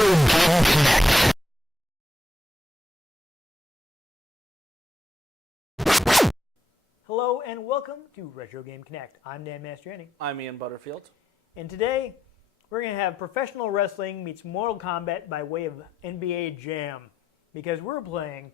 Game Connect. Hello and welcome to Retro Game Connect. I'm Dan Mastriani. I'm Ian Butterfield. And today we're going to have professional wrestling meets Mortal Kombat by way of NBA Jam. Because we're playing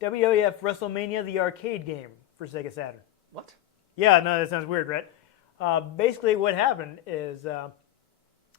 WWF WrestleMania, the arcade game for Sega Saturn. What? Yeah, no, that sounds weird, right? Basically what happened is,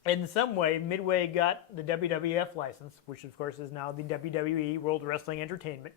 in some way, Midway got the WWF license, which of course is now the WWE World Wrestling Entertainment.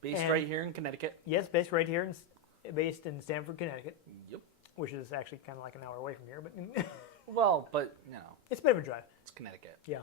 Based right here in Connecticut. Yes, based right here, based in Stamford, Connecticut. Yep. Which is actually kind of like an hour away from here, but Well, but, you know. It's a bit of a drive. It's Connecticut. Yeah.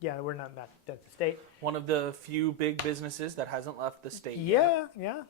Yeah, we're not that that's the state. One of the few big businesses that hasn't left the state yet. Yeah.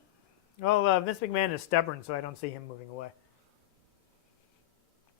Well, Vince McMahon is stubborn, so I don't see him moving away.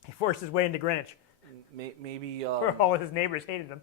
He forced his way into Greenwich. Maybe All of his neighbors hated him.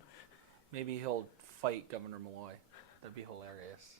Maybe he'll fight Governor Malloy. That'd be hilarious.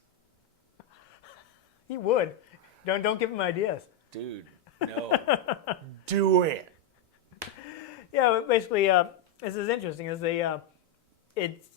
He would. Don't give him ideas. Dude, no. Do it. Yeah, but basically, this is interesting. It's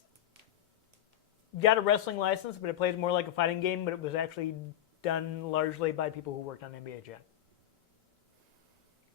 got a wrestling license, but it plays more like a fighting game, but it was actually done largely by people who worked on NBA Jam.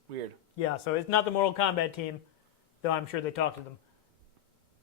Weird. Yeah, so it's not the Mortal Kombat team, though I'm sure they talked to them.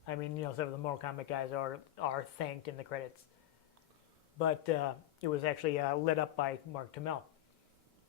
I mean, some of the Mortal Kombat guys are thanked in the credits. But it was actually led up by Mark Tamel.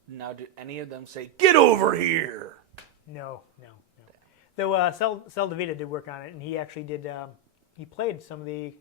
Now, did any of them say, "Get over here"? No. Though Cel DeVita did work on it, and he actually did. He played some of the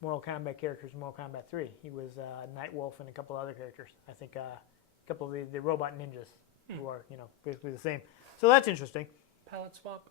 Mortal Kombat characters in Mortal Kombat 3. He was Nightwolf and a couple of other characters. I think a couple of the robot ninjas who are basically the same. So that's interesting. Palette swap.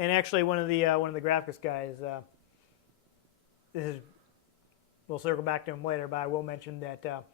And actually, one of the graphics guys. We'll circle back to him later, but I will mention that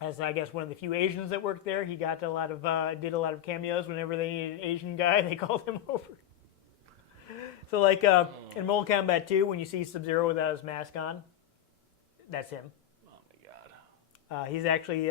as I guess one of the few Asians that worked there, he got did a lot of cameos. Whenever they needed an Asian guy, they called him over. So like in Mortal Kombat 2, when you see Sub-Zero without his mask on, that's him. Oh my God. He's actually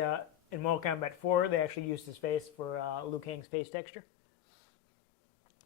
in Mortal Kombat 4. They actually used his face for Liu Kang's face texture.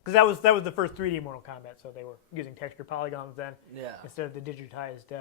Because that was the first 3D Mortal Kombat, so they were using texture polygons then instead of the digitized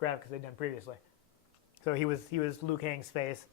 graphics they'd done previously. So he was Liu Kang's face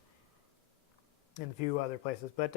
in a few other places. But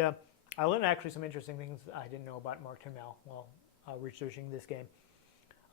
I learned actually some interesting things I didn't know about Mark Tamel while researching this game.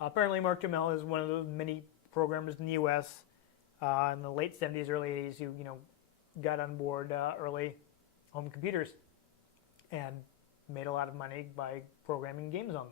Apparently Mark Tamel is one of the many programmers in the U.S. In the late 70s, early 80s who got on board early home computers and made a lot of money by programming games on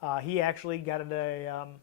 them. He actually got an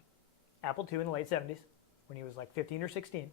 Apple II in the late 70s when he was like 15 or 16,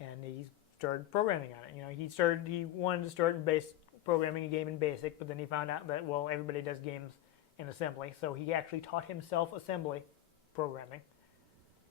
and he started programming on it. He wanted to start programming a game in BASIC, but then he found out that everybody does games in assembly, so he actually taught himself assembly programming.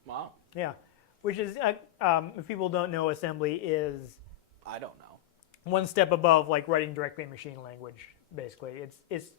Wow. Yeah, which is if people don't know, assembly is I don't know. one step above like writing directly in machine language. Basically, it's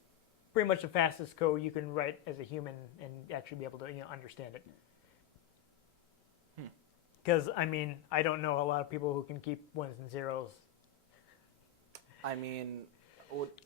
pretty much the fastest code you can write as a human and actually be able to understand it. Because I don't know a lot of people who can keep ones and zeros.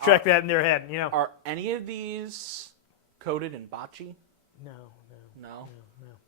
Track that in their head. Are any of these coded in Bocce? No.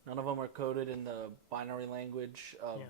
None of them are coded in the binary language of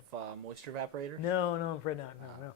moisture evaporators? No, I'm afraid not. No.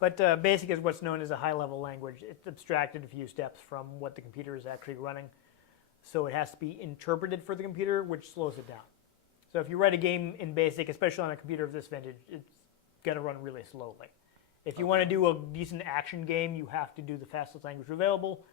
But BASIC is what's known as a high-level language. It's abstracted a few steps from what the computer is actually running. So it has to be interpreted for the computer, which slows it down. So if you write a game in BASIC, especially on a computer of this vintage, it's going to run really slowly. If you want to do a decent action game, you have to do the fastest language available,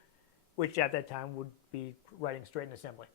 which at that time would be writing straight in assembly.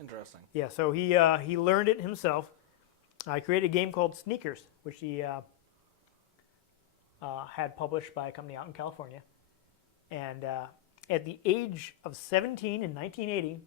Interesting. Yeah, so he learned it himself. I created a game called Sneakers, which he had published by a company out in California. And at the age of 17 in 1980,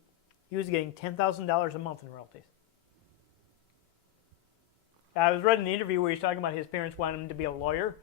he was getting $10,000 a month in royalties. I was reading an interview where he was talking about his parents wanting him to be a lawyer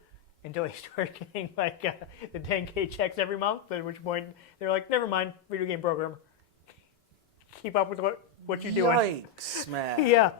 until he started getting the 10K checks every month, at which point they're like, never mind, video game programmer. Keep up with what you're doing. Yikes, man. Yeah.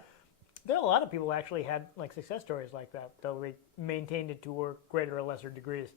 There are a lot of people actually had success stories like that, though they maintained it to greater or lesser degrees.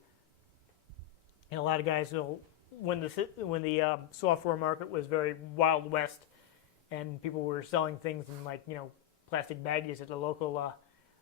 And a lot of guys will when the software market was very Wild West, and people were selling things in plastic baggies at the local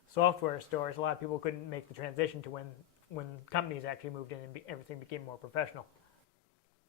software stores. A lot of people couldn't make the transition to when companies actually moved in and everything became more professional.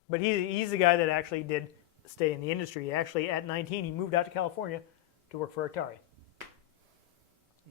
But he's the guy that actually did stay in the industry. Actually, at 19, he moved out to California to work for Atari.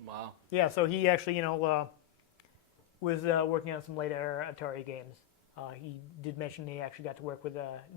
Wow. Yeah, so he actually, was working on some later Atari games. He did mention he actually got to work with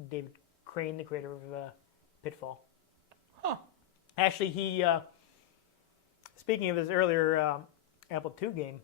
David Crane, the creator of Pitfall. Huh. Actually, he, speaking of his earlier Apple II game,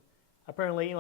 apparently,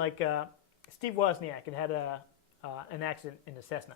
Steve Wozniak had an accident in a Cessna,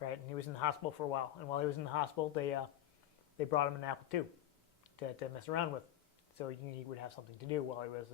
right? And he was in the hospital for a while. And while he was in the hospital, they brought him an Apple II to mess around with, so he would have something to do while he was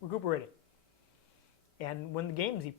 recuperating. And one of the games he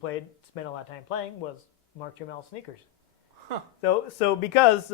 spent a lot of time playing, was Mark Turmell Sneakers. Huh. So because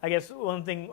I guess one thing,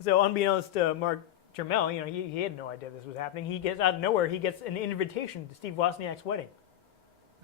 so unbeknownst to Mark Turmell, he had no idea this was happening. He gets out of nowhere, he gets an invitation to Steve Wozniak's wedding.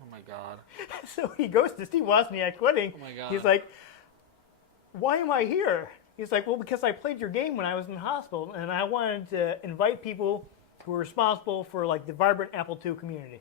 Oh my God. So he goes to Steve Wozniak's wedding. Oh my God. He's like, "Why am I here?" He's like, "Well, because I played your game when I was in the hospital, and I wanted to invite people who are responsible for the vibrant Apple II community."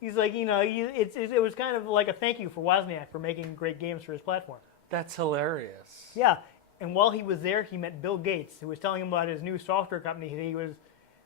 He's like, it was kind of like a thank you for Wozniak for making great games for his platform. That's hilarious. Yeah, and while he was there, he met Bill Gates, who was telling him about his new software company that he was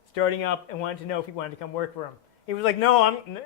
starting up, and wanted to know if he wanted to come work for him. He was like, "No, and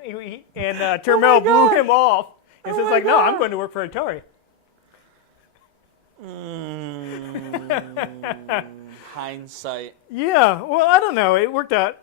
Turmell blew him off and says "No, I'm going to work for Atari." Hindsight. Yeah, well, I don't know. It worked out.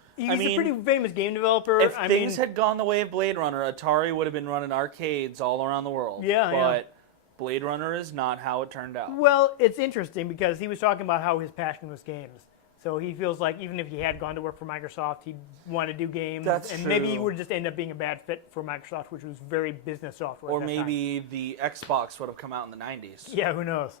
He's a pretty famous game developer. If things had gone the way of Blade Runner, Atari would have been running arcades all around the world. Yeah, but Blade Runner is not how it turned out. Well, it's interesting because he was talking about how his passion was games. So he feels like even if he had gone to work for Microsoft, he'd want to do games. That's and true. Maybe he would just end up being a bad fit for Microsoft, which was very business software. Or maybe the Xbox would have come out in the 90s. Yeah, who knows?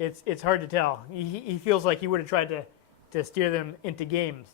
It's hard to tell. He feels like he would have tried to steer them into games.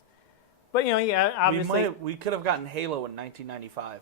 But, obviously... We could have gotten Halo in 1995.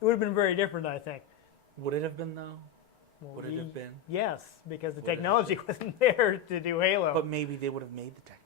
It would have been very different, I think. Would it have been, though? Well, would it have been? Yes, because the technology wasn't there to do Halo. But maybe they would have made the technology.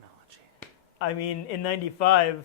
I mean, in 95,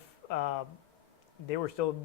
they were still...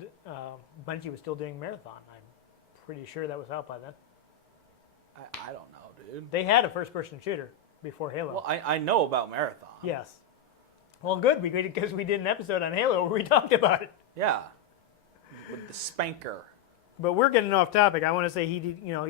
Bungie was still doing Marathon. I'm pretty sure that was out by then. I don't know, dude. They had a first-person shooter before Halo. Well, I know about Marathon. Yes. Well, good, because we did an episode on Halo where we talked about it. Yeah. With the spanker. But we're getting off topic. I want to say he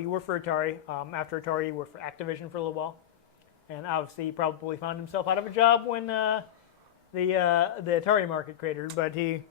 worked for Atari. After Atari, he worked for Activision for a little while. And obviously, he probably found himself out of a job when the Atari market cratered. But he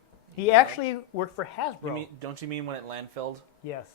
actually worked for Hasbro. Don't you mean when it landfilled? Yes,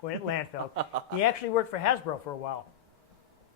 when it landfilled. He actually worked for Hasbro for a while.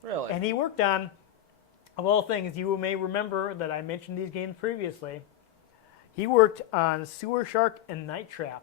Really? And he worked on, of all things, you may remember that I mentioned these games previously. He worked on Sewer Shark and Night Trap.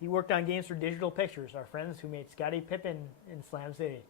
He worked on games for Digital Pictures, our friends who made Scottie Pippen in Slam City.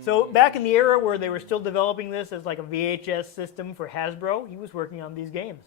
So back in the era where they were still developing this as like a VHS system for Hasbro, he was working on these games.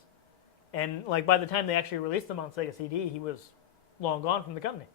And by the time they actually released them on Sega CD, he was long gone from the company.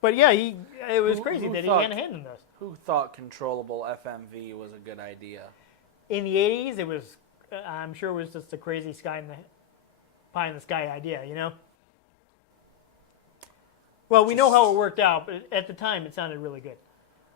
But yeah, it was crazy that he had a hand in this. Who thought controllable FMV was a good idea? In the 80s, it was, I'm sure it was just a crazy pie in the sky idea, Well, we know how it worked out, but at the time, it sounded really good.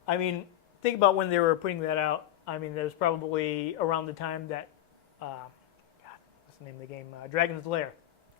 I mean, think about when they were putting that out. I mean, it was probably around the time that, what's the name of the game? Dragon's Lair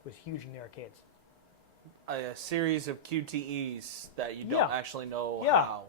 was huge in the arcades. A series of QTEs that you don't actually know Yeah. how.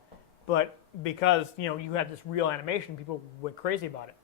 But because, you had this real animation, people went crazy about it.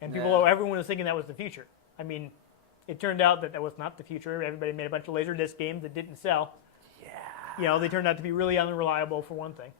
And everyone was thinking that was the future. I mean, it turned out that was not the future. Everybody made a bunch of Laserdisc games that didn't sell. Yeah. They turned out to be really unreliable for one thing.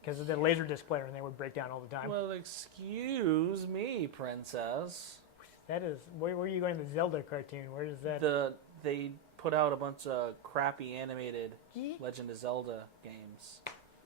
Because of the Laserdisc player, and they would break down all the time. Well, excuse me, princess. That is, where were you going? The Zelda cartoon? Where is that? They put out a bunch of crappy animated Legend of Zelda games.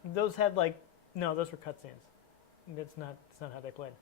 Those had no, those were cutscenes. That's not how they played.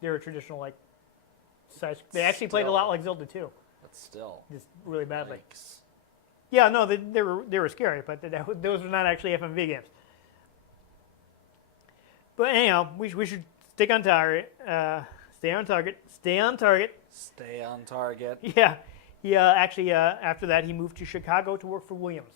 They were traditional They actually played a lot like Zelda 2. But still. Just really badly. Yikes. Yeah, no, they were scary, but those were not actually FMV games. But anyhow, we should stick on target. Stay on target. Stay on target. Stay on target. Yeah. He actually, after that, he moved to Chicago to work for Williams,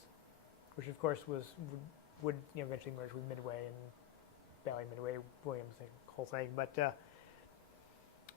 which of course would eventually merge with Midway and Bally Midway Williams, the whole thing. But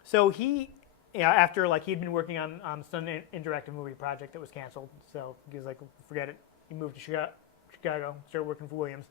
so he, after he'd been working on some interactive movie project that was canceled, so he was like, forget it. He moved to Chicago, started working for Williams.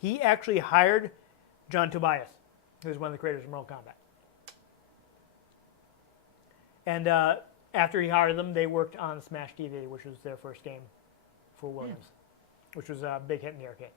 He actually hired John Tobias, who was one of the creators of Mortal Kombat. And after he hired them, they worked on Smash TV, which was their first game for Williams, which was a big hit in the arcade.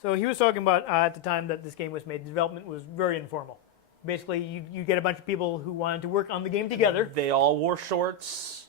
So he was talking about at the time that this game was made, the development was very informal. Basically, you get a bunch of people who wanted to work on the game together. They all wore shorts,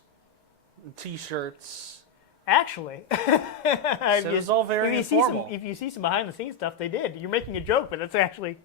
t-shirts. Actually, So it was all very informal. If you see some behind-the-scenes stuff, they did. You're making a joke, but that's actually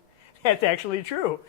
true.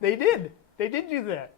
They did do that.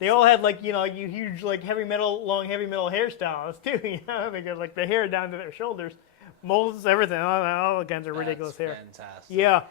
They all had huge long heavy metal hairstyles too. They got the hair down to their shoulders, molds, everything, all kinds of ridiculous hair. Fantastic. Yeah.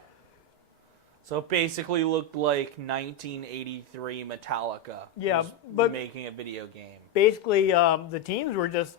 So it basically looked like 1983 Metallica. Yeah, was but making a video game. Basically, the teams were just,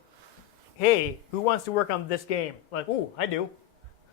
hey, who wants to work on this game? Like, ooh, I do.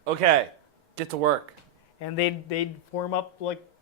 Okay, get to work. And they'd form up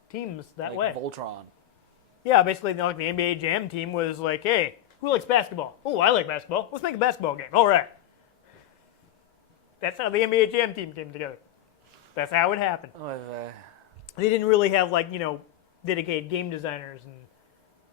teams that way. Voltron. Yeah, basically, the NBA Jam team was like, hey, who likes basketball? Oh, I like basketball. Let's make a basketball game. All right. That's how the NBA Jam team came together. That's how it happened. They didn't really have dedicated game designers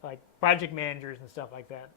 and project managers and stuff like that.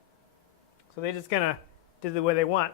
So they just kind of did the way they want.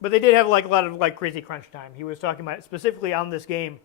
But they did have a lot of crazy crunch time. He was talking about specifically on this game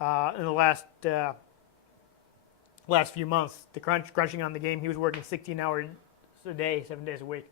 in the last few months. The crunching on the game, he was working 16 hours a day, 7 days a week.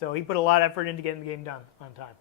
So he put a lot of effort into getting the game done on time.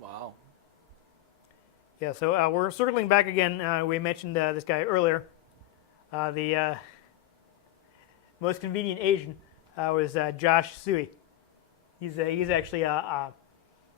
Wow. Yeah, so we're circling back again. We mentioned this guy earlier. The most convenient Asian was Josh Sui. He's actually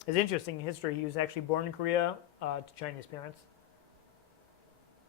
his interesting history. He was actually born in Korea to Chinese parents,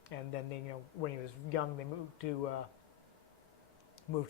and then when he was young, they moved to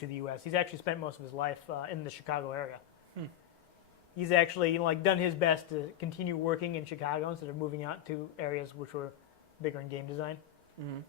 the U.S. He's actually spent most of his life in the Chicago area. He's actually done his best to continue working in Chicago instead of moving out to areas which were bigger in game design. Mm-hmm.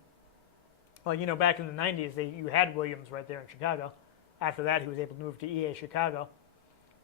Back in the 90s, you had Williams right there in Chicago. After that, he was able to move to EA Chicago.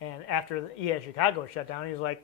And after the EA Chicago was shut down, he was like,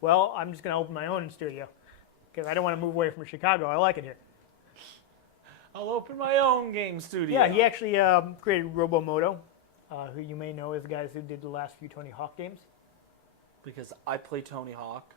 well, I'm just going to open my own studio because I don't want to move away from Chicago. I like it here. I'll open my own game studio. Yeah, he actually created Robomoto, who you may know as the guys who did the last few Tony Hawk games. Because I play Tony Hawk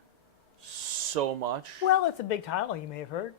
so much. Well, it's a big title, you may have heard.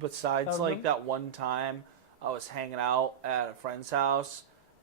Besides, that one time I was hanging out at a friend's house,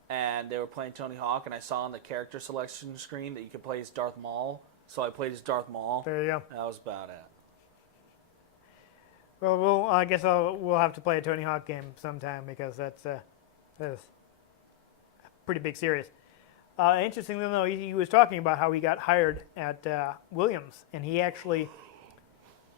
and they were playing Tony Hawk, and I saw on the character selection screen that you could play as Darth Maul, so I played as Darth Maul. There you go. That was about it. Well, I guess we'll have to play a Tony Hawk game sometime because that's a pretty big series. Interestingly, though, he was talking about how he got hired at Williams, and he actually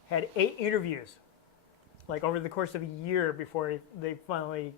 had 8 interviews, over the course of a year before they finally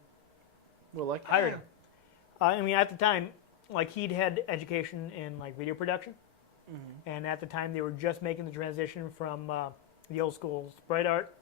hired him. At the time, he'd had education in video production, and at the time they were just making the transition from the old school sprite art,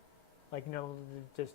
just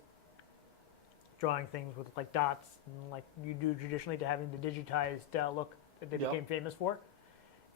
drawing things with dots and you do traditionally, to having the digitized look that they became famous for.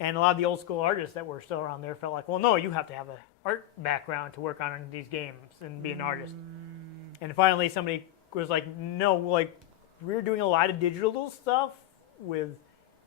And a lot of the old school artists that were still around there felt like, well, no, you have to have an art background to work on these games and be an artist. And finally somebody was like, no, we're doing a lot of digital stuff with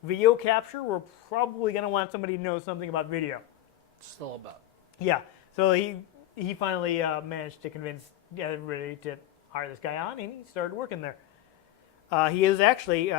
video capture. We're probably going to want somebody who knows something about video. Still about. Yeah. So he finally managed to convince everybody to hire this guy on, and he started working there. He is actually,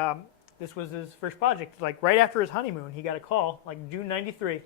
this was his first project. Right after his honeymoon, he got a call, June '93. It's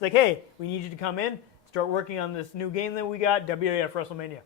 like, hey, we need you to come in, start working on this new game that we got, WWF WrestleMania.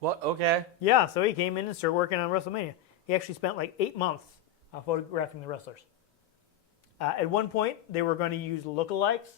What? Okay. Yeah, so he came in and started working on WrestleMania. He actually spent like 8 months photographing the wrestlers. At one point, they were going to use lookalikes.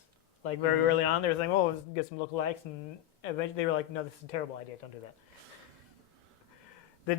Like very early on, they were saying, "Oh, let's get some lookalikes," and eventually they were like, "No, this is a terrible idea. Don't do that."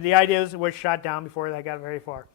The ideas were shot down before that got very far.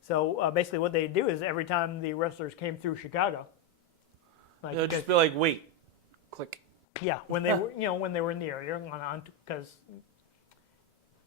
So basically, what they do is every time the wrestlers came through Chicago, like They'll just be like, "Wait, click." Yeah, when they were, when they were in the area, because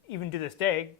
even to this day,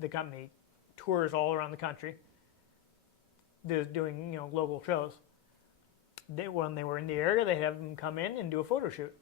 the company tours all around the country. They're doing local shows. When they were in the area, they have them come in and do a photo shoot.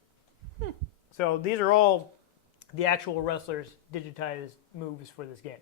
So these are all the actual wrestlers' digitized moves for this game.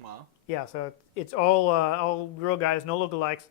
Wow. Yeah, so it's all real guys, no lookalikes.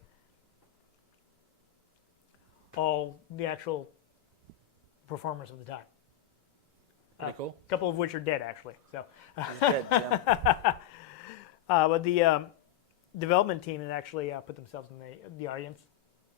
All the actual performers of the time. Pretty cool. A couple of which are dead, actually. So. He's dead, Jim. But the development team has actually put themselves in the audience.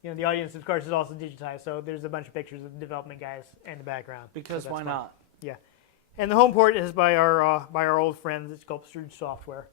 The audience, of course, is also digitized, so there's a bunch of pictures of the development guys in the background. Because so why fun. not? Yeah, and the home port is by our old friends at Sculptured Software,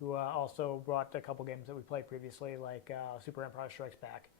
who also brought a couple games that we played previously, like Super Empire Strikes Back.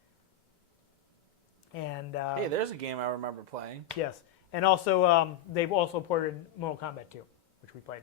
And Hey, there's a game I remember playing. Yes, and also they've also ported Mortal Kombat 2, which we played.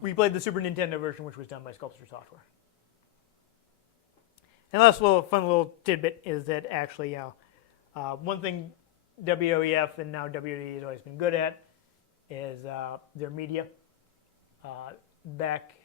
We played the Super Nintendo version, which was done by Sculptured Software. And last fun little tidbit is that actually, one thing WWF and now WWE has always been good at is their media. Back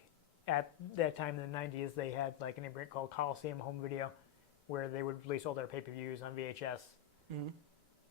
at that time in the 90s, they had like an imprint called Coliseum Home Video, where they would release all their pay-per-views on VHS. Mm-hmm.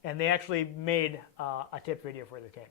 And they actually made a tip video for the game.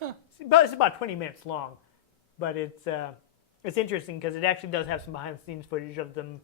Huh. It's about 20 minutes long, but it's interesting because it actually does have some behind-the-scenes footage of them,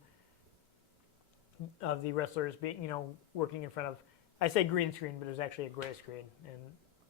of the wrestlers being, working in front of, I say green screen, but it was actually a gray screen.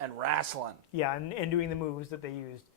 And wrestling. Yeah, and doing the moves that they used.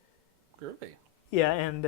Groovy. Yeah, and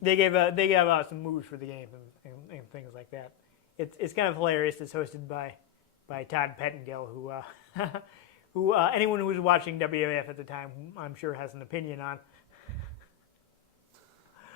they gave out some moves for the game and things like that. It's kind of hilarious. It's hosted by Todd Pettengill, who anyone who was watching WWF at the time, I'm sure, has an opinion on.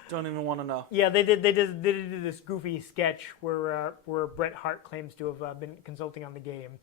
Don't even want to know. Yeah, they did this goofy sketch where Bret Hart claims to have been consulting on the game.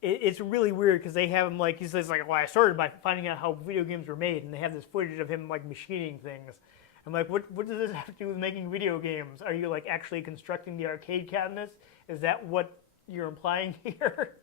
It's really weird because they have him he says well, I started by finding out how video games were made, and they have this footage of him machining things. I'm like, what does this have to do with making video games? Are you actually constructing the arcade cabinets? Is that what you're implying here?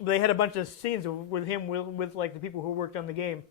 They had a bunch of scenes with him with the people who worked on the game.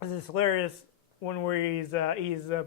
There's this hilarious one where he's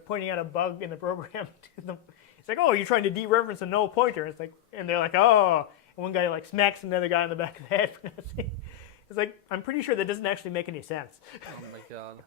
pointing out a bug in the program to them. It's like, oh, you're trying to dereference a null pointer. It's like, and they're like, oh, and one guy smacks another guy on the back of the head for not seeing. It's like, I'm pretty sure that doesn't actually make any sense. Oh my god.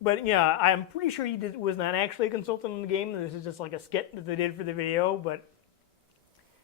But yeah, I'm pretty sure he was not actually a consultant on the game. This is just a skit that they did for the video, but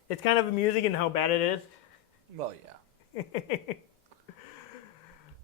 it's kind of amusing in how bad it is. Well, yeah.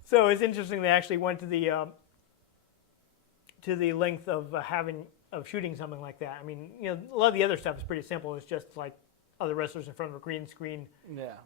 So it's interesting they actually went to the length of shooting something like that. I mean, a lot of the other stuff is pretty simple. It's just other wrestlers in front of a green screen,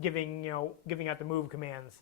giving out the move commands.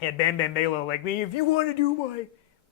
Had Bam Bam Bigelow me. If you want to do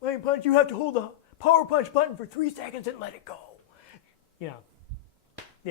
my punch, you have to hold the power punch button for 3 seconds and let it go. Yeah,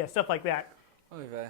stuff like that. Okay.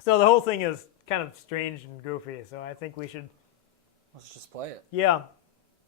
So the whole thing is kind of strange and goofy. So I think we should. Let's just play it. Yeah,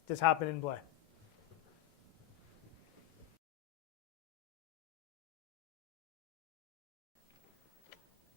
just hop in and play.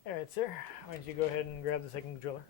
All right, sir. Why don't you go ahead and grab the second controller?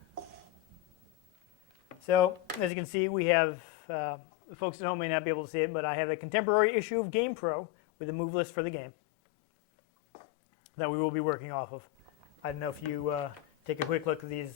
So, as you can see, we have, the folks at home may not be able to see it, but I have a contemporary issue of Game Pro with a move list for the game that we will be working off of. I don't know if you take a quick look at these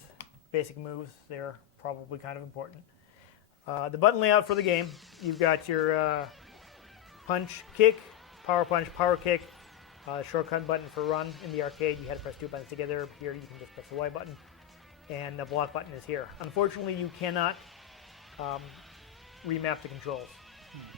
basic moves. They're probably kind of important. The button layout for the game, you've got your punch, kick, power punch, power kick, shortcut button for run. In the arcade, you had to press 2 buttons together. Here, you can just press the Y button. And the block button is here. Unfortunately, you cannot remap the controls.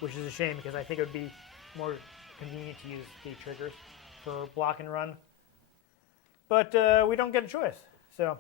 which is a shame because I think it would be more convenient to use the triggers for block and run. But we don't get a choice. So,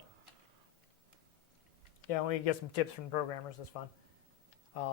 yeah, we get some tips from programmers. That's fun.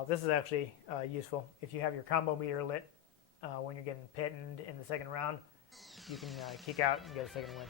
This is actually useful. If you have your combo meter lit when you're getting pinned in the second round, you can kick out and get a second win.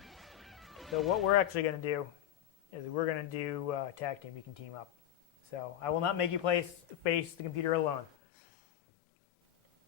So what we're actually going to do is we're going to do tag team. You can team up. So I will not make you face the computer alone.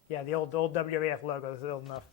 Yeah, the old WWF logo is old enough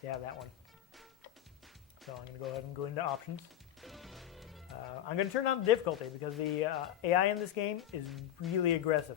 to have that one. So I'm going to go ahead and go into options. I'm going to turn down the difficulty because the AI in this game is really aggressive.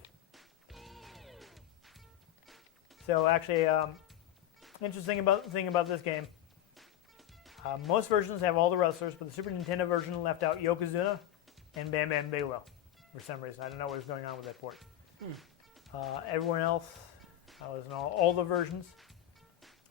So actually, interesting thing about this game, most versions have all the wrestlers, but the Super Nintendo version left out Yokozuna and Bam Bam Bigelow for some reason. I don't know what was going on with that port. Everyone else was in all the versions.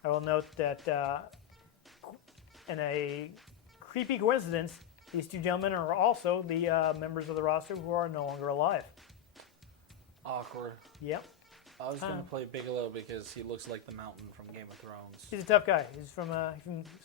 I will note that in a creepy coincidence, these two gentlemen are also the members of the roster who are no longer alive. Awkward. Yep. I was going to play Bigelow because he looks like the Mountain from Game of Thrones. He's a tough guy. He's from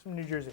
New Jersey.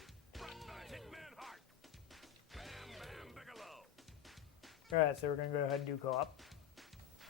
All right, so we're going to go ahead and do co-op.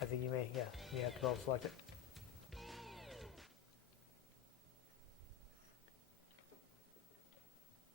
I think you have to both select it.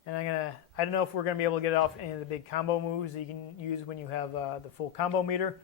And I don't know if we're going to be able to get off any of the big combo moves that you can use when you have the full combo meter.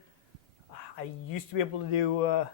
I used to be able to do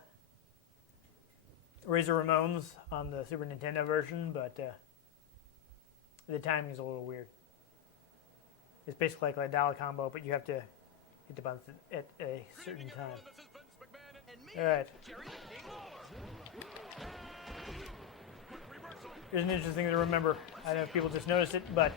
Razor Ramones on the Super Nintendo version, but the timing is a little weird. It's basically like a dollar combo, but you have to hit the buttons at a certain time. All right. Here's an interesting thing to remember. I don't know if people just noticed it, but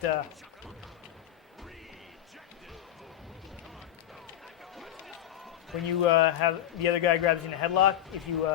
when you have the other guy grabs you in a headlock, if you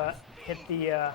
hit the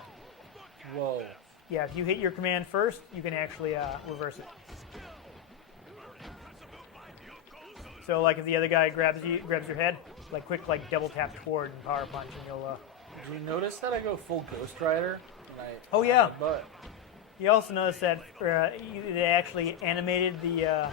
Whoa. Yeah, if you hit your command first, you can actually reverse it. So, like, if the other guy grabs your head, quick double tap forward and power punch, and you'll. Did you notice that I go full Ghost Rider? Oh yeah. But You also notice that they actually animated the. Oh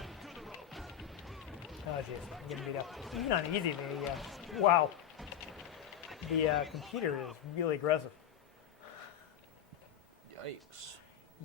jeez, I'm getting beat up. Even on easy, wow. The computer is really aggressive. Yikes.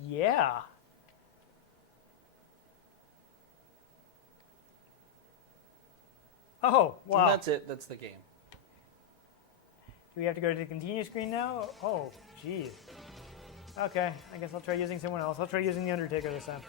Yeah. Oh, wow. And that's it. That's the game. Do we have to go to the continue screen now? Oh, jeez. Okay, I guess I'll try using someone else. I'll try using the Undertaker this time.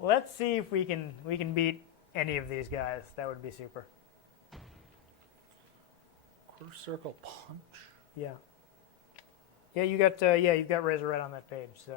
Let's see if we can beat any of these guys. That would be super. Quarter circle punch. Yeah. Yeah, you've got Razor right on that page. So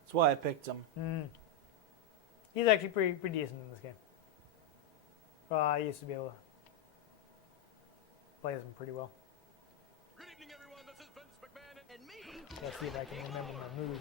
that's why I picked him. He's actually pretty decent in this game. I used to be able to play as him pretty well. Good evening, everyone. This is Vince McMahon and me. Let's see if I can remember my move.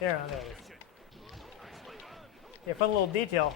There it is. Yeah, fun little detail.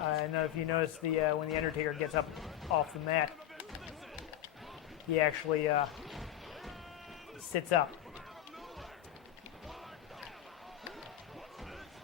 I don't know if you noticed when the Undertaker gets up off the mat, he actually sits up.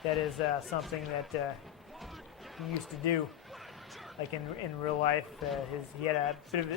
That is something that he used to do, like in real life. He had a bit of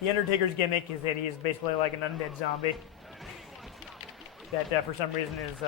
the Undertaker's gimmick is that he is basically like an undead zombie that for some reason is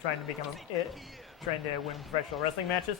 trying to win professional wrestling matches.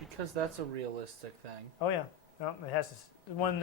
Because that's a realistic thing. Oh yeah, well, it has this. One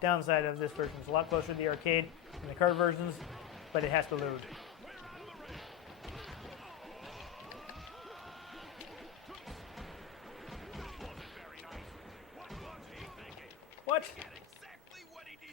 downside of this version is a lot closer to the arcade than the card versions, but it has to load. What?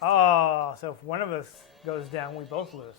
Oh, so if one of us goes down, we both lose.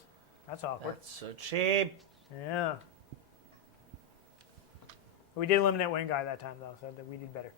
That's awkward. That's so cheap. Yeah. We did eliminate one guy that time, though, so that we did better.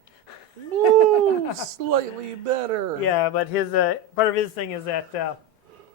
Woo! Slightly better. Yeah, but his part of his thing is that,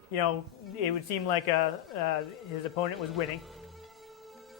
it would seem like his opponent was winning,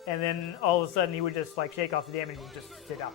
and then all of a sudden he would just shake off the damage and just sit up.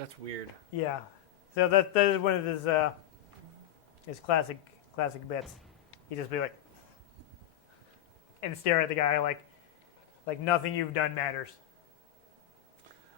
That's weird. Yeah. So that is one of his classic bits. He just be like, and stare at the guy like nothing you've done matters.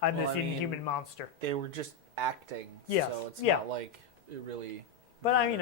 I'm this inhuman monster. They were just acting, yes. So it's not like it really. But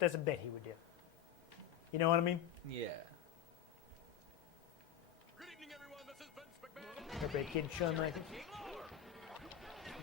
that's a bit he would do. You know what I mean? Yeah. Good evening, everyone. This is Vince McMahon. Everybody kid Shawn Michaels.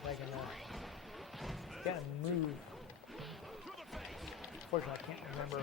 If I can gotta move. Unfortunately, I can't remember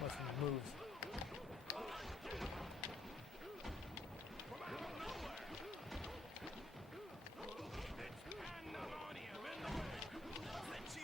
what's the moves.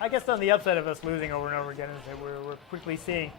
I guess on the upside of us losing over and over again is that we're quickly seeing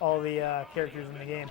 all the characters in the game.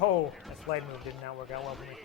Oh, that slide move did not work out well for me.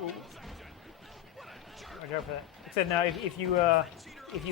Ooh. Watch out for that. It said now if you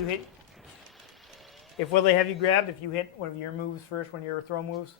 hit, will they have you grabbed if you hit one of your moves first, one of your throw moves?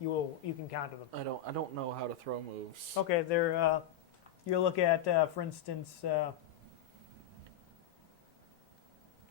You can counter them. I don't know how to throw moves. Okay, they're you look at for instance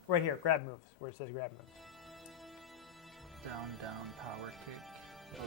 right here, grab moves, where it says grab moves. Down, power kick.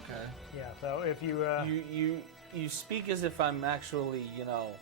Okay. Yeah, so if you you speak as if I'm actually,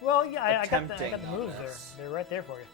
well, yeah, I got the moves there. this. They're right there for you.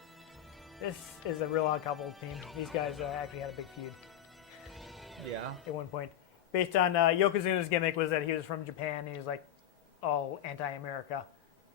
This is a real odd couple team. These guys actually had a big feud. Yeah. At one point, based on Yokozuna's gimmick was that he was from Japan. He was like all anti-America,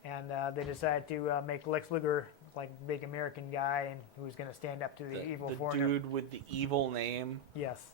and they decided to make Lex Luger like big American guy and who was going to stand up to the evil foreigner. The dude with the evil name. Yes.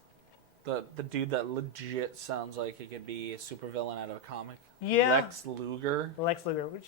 The dude that legit sounds like he could be a supervillain out of a comic. Yeah. Lex Luger. Lex Luger, which,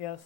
yes.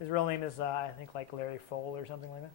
His real name is, I think, like Larry Fole or something like that.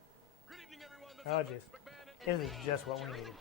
Good evening, everyone. This Oh, is jeez. Vince McMahon. This is just what we needed.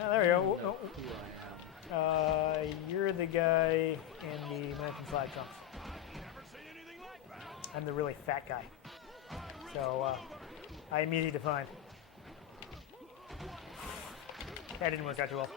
Oh, there we go. Who I am. You're the guy in the American flag trunks. I'm the really fat guy. So, I'm easy to find. That didn't work out too well.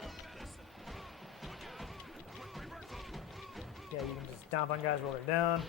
Yeah, you can just stomp on guys while they're down.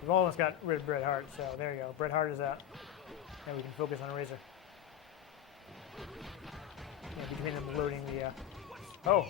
We've almost got rid of Bret Hart, so there you go. Bret Hart is out. Now we can focus on Razor. Yeah, between them loading the... Oh!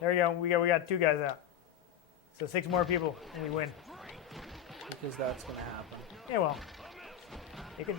There we go. We got 2 guys out. So 6 more people, and we win. Because that's going to happen. Yeah, well, it could...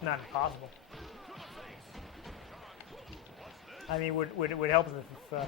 Not impossible. I mean, would help us if I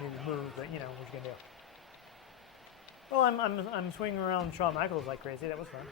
knew the move, but you know what you gonna do. Well, I'm swinging around Shawn Michaels like crazy. That was fun.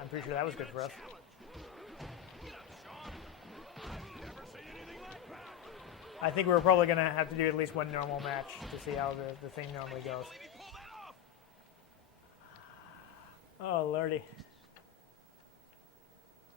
I'm pretty sure that was good for us. I think we're probably gonna have to do at least one normal match to see how the thing normally goes. Oh lordy,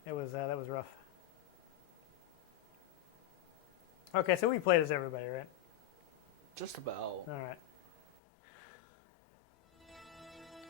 that was rough. Okay, so we played as everybody, right? Just about. All right.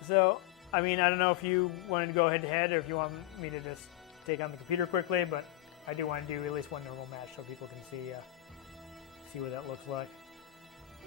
So, I mean, I don't know if you wanted to go head to head or if you want me to just take on the computer quickly, but I do want to do at least one normal match so people can see what that looks like.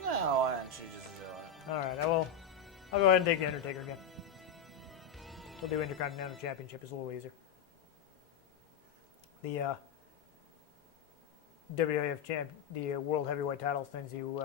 No, why don't you just do it? All right, I'll go ahead and take the Undertaker again. We'll do Intercontinental Championship. It's a little easier. The WWF the World Heavyweight title sends you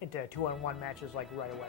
into 2-on-1 matches like right away.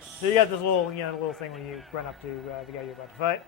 So you got this little thing where you run up to the guy you're about to fight.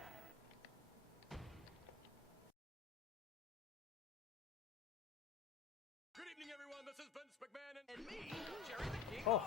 Good evening, everyone. This is Vince McMahon and me, Jerry the King Oh. Lawler.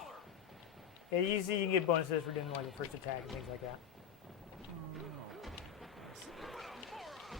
Yeah, you see, you can get bonuses for doing like a first attack and things like that.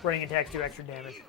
Running attacks do extra damage.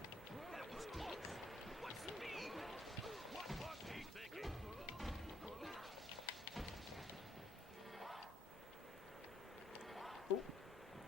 Ooh,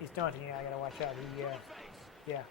he's taunting you. I gotta watch out. Yeah.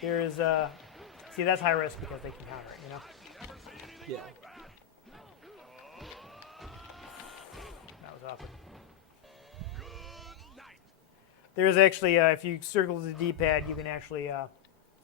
There is see, that's high risk because they can counter it. You know. Yeah. offered. Good night. There's actually, if you circle the D-pad, you can actually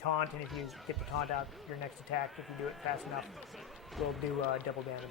taunt, and if you get the taunt out, your next attack, if you do it fast enough, will do double damage.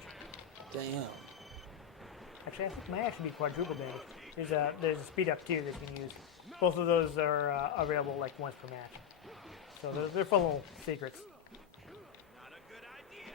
Damn. Actually, I think it might actually be quadruple damage. There's a speed up too that you can use. Both of those are available like once per match. So they're full of little secrets. Not a good idea.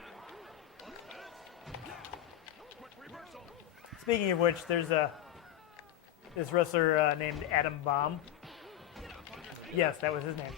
Quick reversal. Speaking of which, there's this wrestler named Adam Bomb. Yes, that was his name.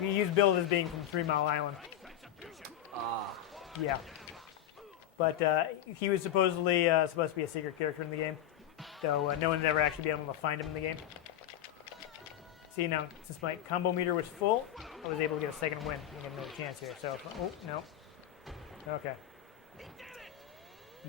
He's billed as being from 3 Mile Island. Ah. Yeah. But he was supposedly supposed to be a secret character in the game, though no one's ever actually been able to find him in the game. See, now, since my combo meter was full, I was able to get a second win and get another chance here. So, oh, no. Okay.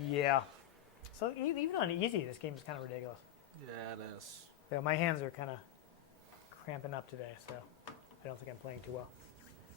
Yeah. So, even on easy, this game is kind of ridiculous. Yeah, it is. So my hands are kind of cramping up today, so I don't think I'm playing too well.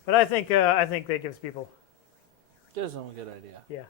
But I think that gives people... Gives them a good idea. Yeah.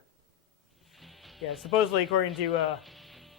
Yeah, supposedly, according to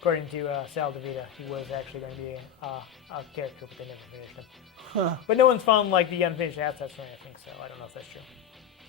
Sal DeVita, he was actually going to be a character, but they never finished him. Huh. But no one's found like the unfinished assets or anything, so I don't know if that's true.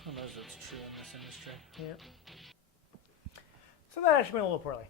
Who knows if it's true in this industry? Yeah. So that actually went a little poorly.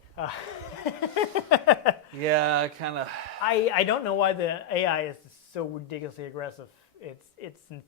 Yeah, kind of. I don't know why the AI is so ridiculously aggressive. It's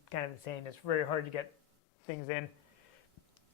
kind of insane. It's very hard to get things in.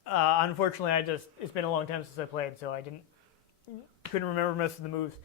Unfortunately, it's been a long time since I played, so I couldn't remember most of the moves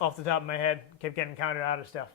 off the top of my head. Kept getting counted out of stuff.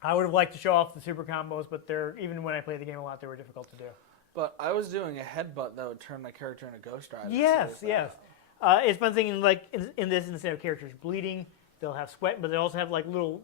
I would have liked to show off the super combos, but even when I played the game a lot, they were difficult to do. But I was doing a headbutt that would turn my character into Ghost Rider. Yes, yes. It's one thing like in this, instead of characters bleeding, they'll have sweat, but they also have like little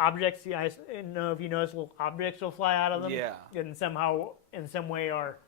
objects. I don't know if you notice, little objects will fly out of them. Yeah. And somehow, in some way, are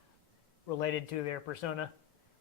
related to their persona.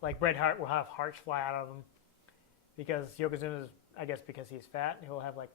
Like Bret Hart will have hearts fly out of him because Yokozuna's, I guess, because he's fat, he'll have like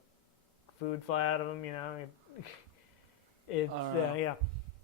food fly out of him. You know, it's yeah,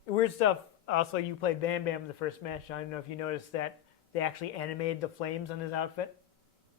weird stuff. Also, you played Bam Bam the first match. I don't know if you noticed that they actually animated the flames on his outfit.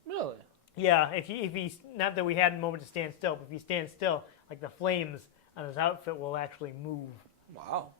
Really? Yeah, if he not that we had a moment to stand still, but if he stands still, like the flames on his outfit will actually move. Wow.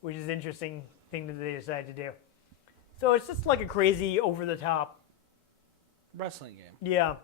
Which is an interesting thing that they decided to do. So it's just like a crazy, over-the-top Wrestling game. Yeah.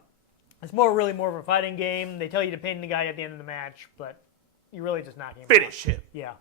It's really more of a fighting game. They tell you to pin the guy at the end of the match, but you're really just knocking him out. Finish him. Yeah.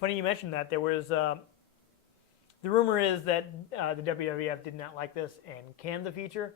Funny you mentioned that. There was... the rumor is that the WWF did not like this and canned the feature,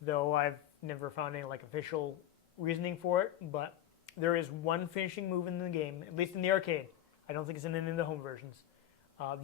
though I've never found any like official reasoning for it. But there is one finishing move in the game, at least in the arcade. I don't think it's in any of the home versions.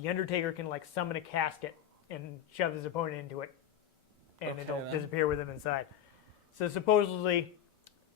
The Undertaker can like summon a casket and shove his opponent into it, and it'll disappear with him inside. So supposedly,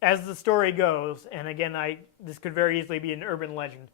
as the story goes, and again, this could very easily be an urban legend,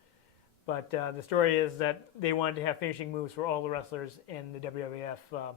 but the story is that they wanted to have finishing moves for all the wrestlers, and the WWF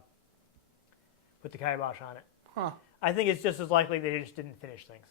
put the kibosh on it. Huh. I think it's just as likely they just didn't finish things.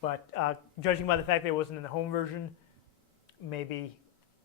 But judging by the fact that it wasn't in the home version, maybe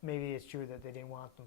it's true that they didn't want them.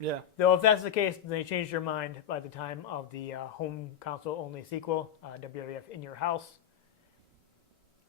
Yeah. Though if that's the case, they changed their mind by the time of the home console-only sequel, WWF In Your House,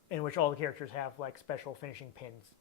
in which all the characters have like special finishing pins.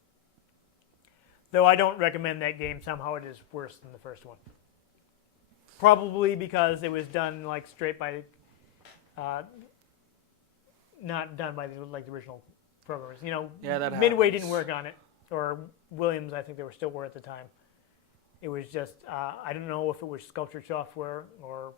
Though I don't recommend that game. Somehow it is worse than the first one. Probably because it was done like straight by, not done by the original programmers. You know, Midway didn't work on it, or Williams, I think they were still were at the time. It was just, I don't know if it was sculptured software or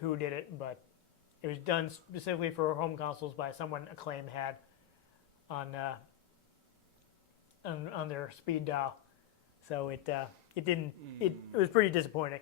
who did it, but it was done specifically for home consoles by someone Acclaim had on their speed dial. So it was pretty disappointing.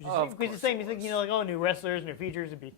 It's the same. You think, like, oh, new wrestlers, new features, this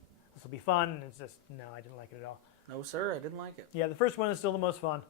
will be fun. And it's just, no, I didn't like it at all. No, sir, I didn't like it. Yeah, the first one is still the most fun.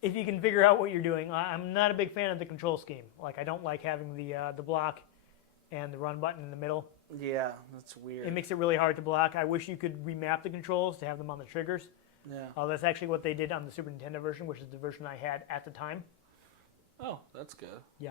If you can figure out what you're doing. I'm not a big fan of the control scheme. Like, I don't like having the block and the run button in the middle. Yeah, that's weird. It makes it really hard to block. I wish you could remap the controls to have them on the triggers. Yeah. That's actually what they did on the Super Nintendo version, which is the version I had at the time. Oh, that's good. Yeah.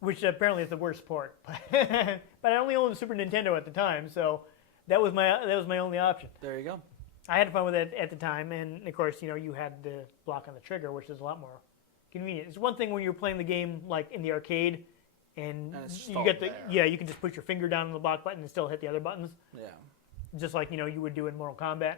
Which apparently is the worst port. But I only owned the Super Nintendo at the time, so that was my only option. There you go. I had fun with it at the time, and of course, you had the block on the trigger, which is a lot more convenient. It's one thing when you're playing the game like in the arcade, and you get you can just put your finger down on the block button and still hit the other buttons. Yeah. Just like you would do in Mortal Kombat.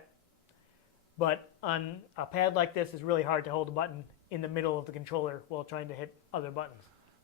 But on a pad like this, it's really hard to hold a button in the middle of the controller while trying to hit other buttons.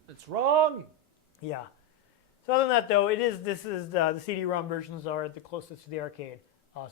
It's wrong. Yeah. So other than that, though, this is the CD-ROM versions are the closest to the arcade.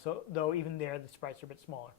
So though even there, the sprites are a bit smaller.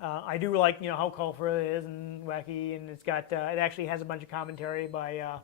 I do like how colorful it is and wacky, and it's got it actually has a bunch of commentary by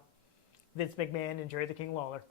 Vince McMahon and Jerry the King Lawler.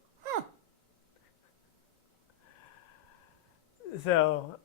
So,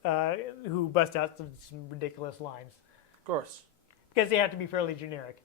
who bust out some ridiculous lines. Of course. Because they have to be fairly generic.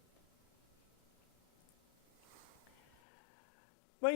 But,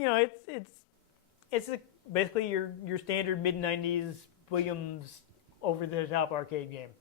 it's basically your standard mid-90s Williams over-the-top arcade game.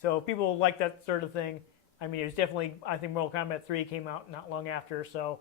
So people like that sort of thing. I mean, it was definitely, I think Mortal Kombat 3 came out not long after, so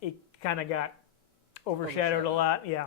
it kind of got overshadowed a lot. Yeah.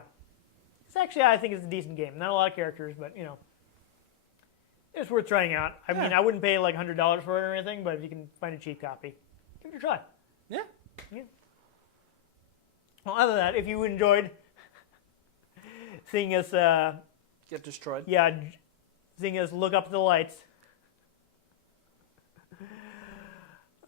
It's actually, I think it's a decent game. Not a lot of characters, but, it's worth trying out. I mean, I wouldn't pay like $100 for it or anything, but if you can find a cheap copy, give it a try. Yeah. Well, other than that, if you enjoyed seeing us... get destroyed. Yeah, seeing us look up the lights,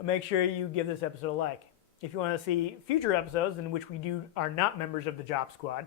make sure you give this episode a like. If you want to see future episodes in which we are not members of the Job Squad,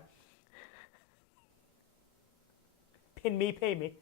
pin me, pay me.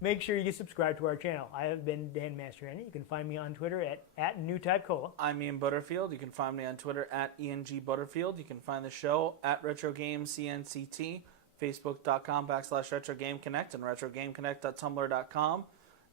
Make sure you subscribe to our channel. I have been Dan Mastriani. You can find me on Twitter at NewTypeCola. I'm Ian Butterfield. You can find me on Twitter at ENG You can find the show at RetroGameCNCT, Facebook.com/RetroGameConnect, and RetroGameConnect.tumblr.com.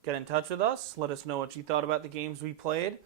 Get in touch with us. Let us know what you thought about the games we played.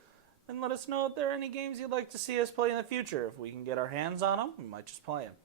And let us know if there are any games you'd like to see us play in the future. If we can get our hands on them, we might just play them.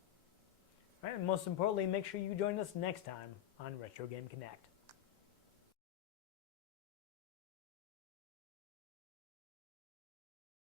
All right, and most importantly, make sure you join us next time on Retro Game Connect.